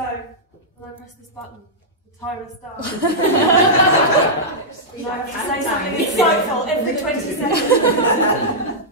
So, when I press this button, the timer starts. And I have to say something insightful every 20 seconds.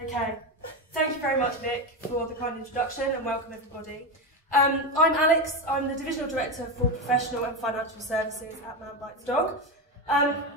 Okay, thank you very much, Nick, for the kind introduction, and welcome everybody. I'm Alex. I'm the Divisional Director for Professional and Financial Services at Man Bites Dog.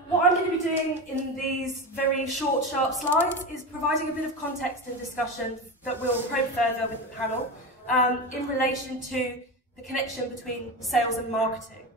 What I'm going to be doing in these very short, sharp slides is providing a bit of context and discussion that we'll probe further with the panel in relation to the connection between sales and marketing.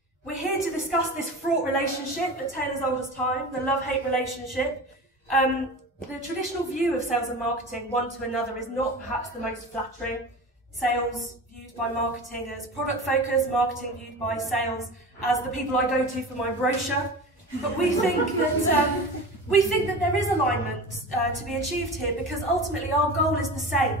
We're here to discuss this fraught relationship, a tale as old as time, the love-hate relationship. The traditional view of sales and marketing, one to another, is not perhaps the most flattering. Sales viewed by marketing as product focused, marketing viewed by sales as the people I go to for my brochure. But we think that there is alignment to be achieved here, because ultimately our goal is the same,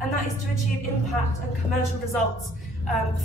and that is to achieve impact and commercial results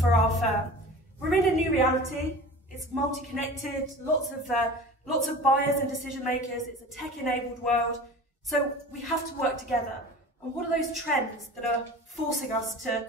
for our firm. We're in a new reality. It's multi-connected, lots of buyers and decision makers. It's a tech-enabled world. So we have to work together. And what are those trends that are forcing us to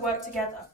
work together?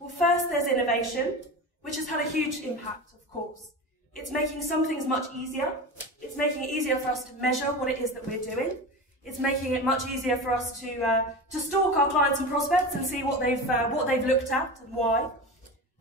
Well, first there's innovation, which has had a huge impact, of course. It's making some things much easier. It's making it easier for us to measure what it is that we're doing. It's making it much easier for us to stalk our clients and prospects and see what they've looked at and why.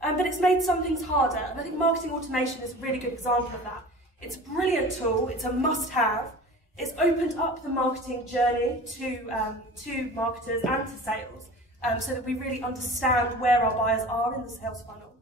But it's made some things harder, and I think marketing automation is a really good example of that. It's a brilliant tool. It's a must-have. It's opened up the marketing journey to marketers and to sales, so that we really understand where our buyers are in the sales funnel.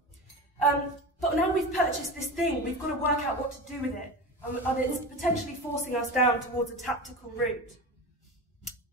But now we've purchased this thing, we've got to work out what to do with it, and it's potentially forcing us down towards a tactical route.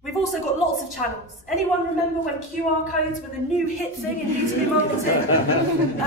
We've also got lots of channels. Anyone remember when QR codes were the new hit thing in B2B marketing?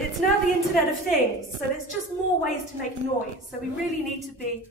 It's now the Internet of Things, so there's just more ways to make noise. So we really need to be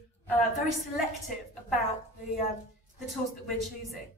very selective about the tools that we're choosing.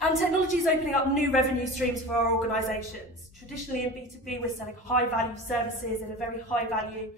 And technology is opening up new revenue streams for our organisations. Traditionally in B2B, we're selling high-value services in a very high-value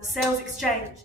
sales exchange.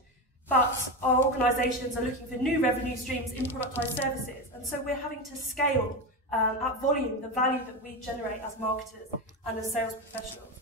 But our organisations are looking for new revenue streams in productised services. And so we're having to scale at volume the value that we generate as marketers and as sales professionals.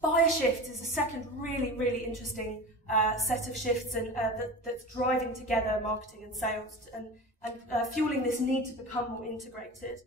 Buyer shift is a second really, really interesting set of shifts that's driving together marketing and sales and fueling this need to become more integrated.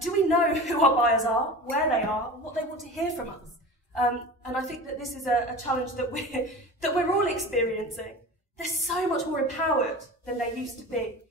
Do we know who our buyers are, where they are, what they want to hear from us? And I think that this is a challenge that we're all experiencing. They're so much more empowered than they used to be.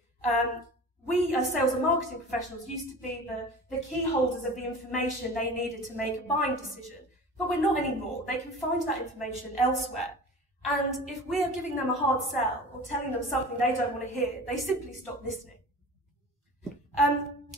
We, as sales and marketing professionals, used to be the key holders of the information they needed to make a buying decision. But we're not anymore. They can find that information elsewhere. And if we're giving them a hard sell or telling them something they don't want to hear, they simply stop listening.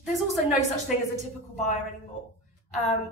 There's also no such thing as a typical buyer anymore.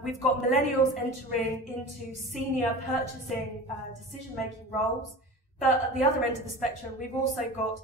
We've got millennials entering into senior purchasing decision-making roles, but at the other end of the spectrum, we've also got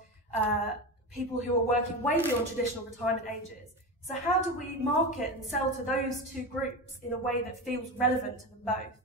people who are working way beyond traditional retirement ages. So how do we market and sell to those two groups in a way that feels relevant to them both?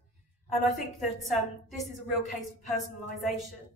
And I think that this is a real case for personalisation.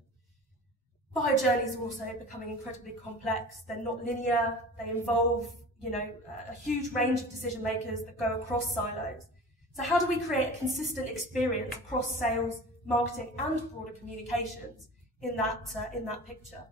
Buyer journeys are also becoming incredibly complex. They're not linear. They involve, a huge range of decision makers that go across silos. So how do we create a consistent experience across sales, marketing, and broader communications in that picture?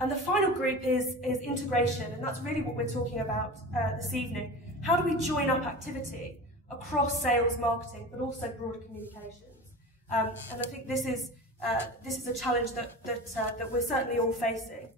And the final group is integration, and that's really what we're talking about this evening. How do we join up activity across sales, marketing, but also broader communications? And I think this is a challenge that we're certainly all facing.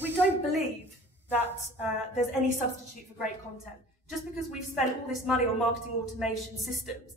We don't believe that there's any substitute for great content. Just because we've spent all this money on marketing automation systems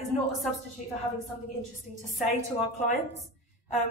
is not a substitute for having something interesting to say to our clients.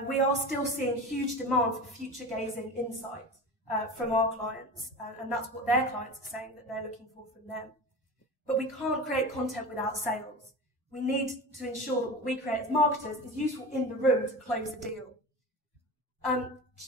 We are still seeing huge demand for future-gazing insight from our clients, and that's what their clients are saying that they're looking for from them. But we can't create content without sales. We need to ensure that what we create as marketers is useful in the room to close a deal.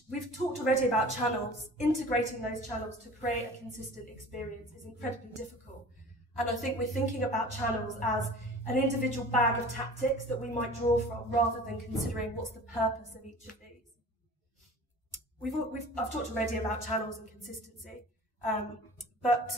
We've talked already about channels. Integrating those channels to create a consistent experience is incredibly difficult. And I think we're thinking about channels as an individual bag of tactics that we might draw from, rather than considering what's the purpose of each of these. I've talked already about channels and consistency. But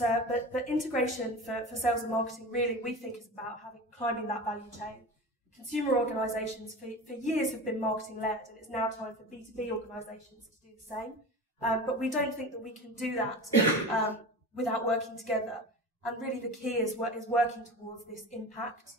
integration for sales and marketing really, we think, is about climbing that value chain. Consumer organisations for years have been marketing-led, and it's now time for B2B organisations to do the same. But we don't think that we can do that without working together. And really the key is working towards this impact,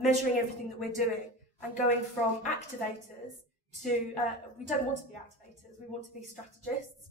measuring everything that we're doing, and going from activators to, we don't want to be activators, we want to be strategists.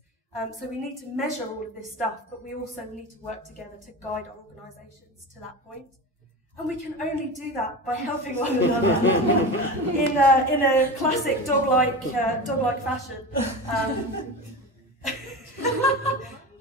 So we need to measure all of this stuff, but we also need to work together to guide our organisations to that point. And we can only do that by helping one another in a classic dog-like fashion.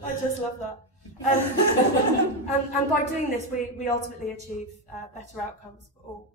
I just love that. And by doing this, we ultimately achieve better outcomes for all.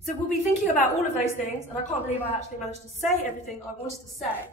So we'll be thinking about all of those things, and I can't believe I actually managed to say everything I wanted to say.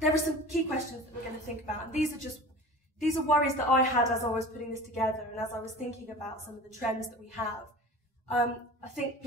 There are some key questions that we're going to think about, and these are worries that I had as I was putting this together and as I was thinking about some of the trends that we have. I think,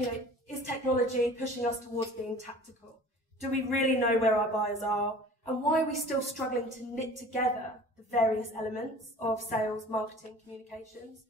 is technology pushing us towards being tactical? Do we really know where our buyers are? And why are we still struggling to knit together the various elements of sales, marketing, communications?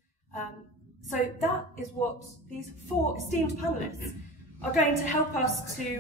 So that is what these 4 esteemed panellists are going to help us to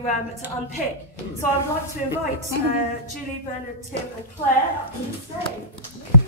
unpick. So I would like to invite Julie, Bernard, Tim and Claire up to the stage.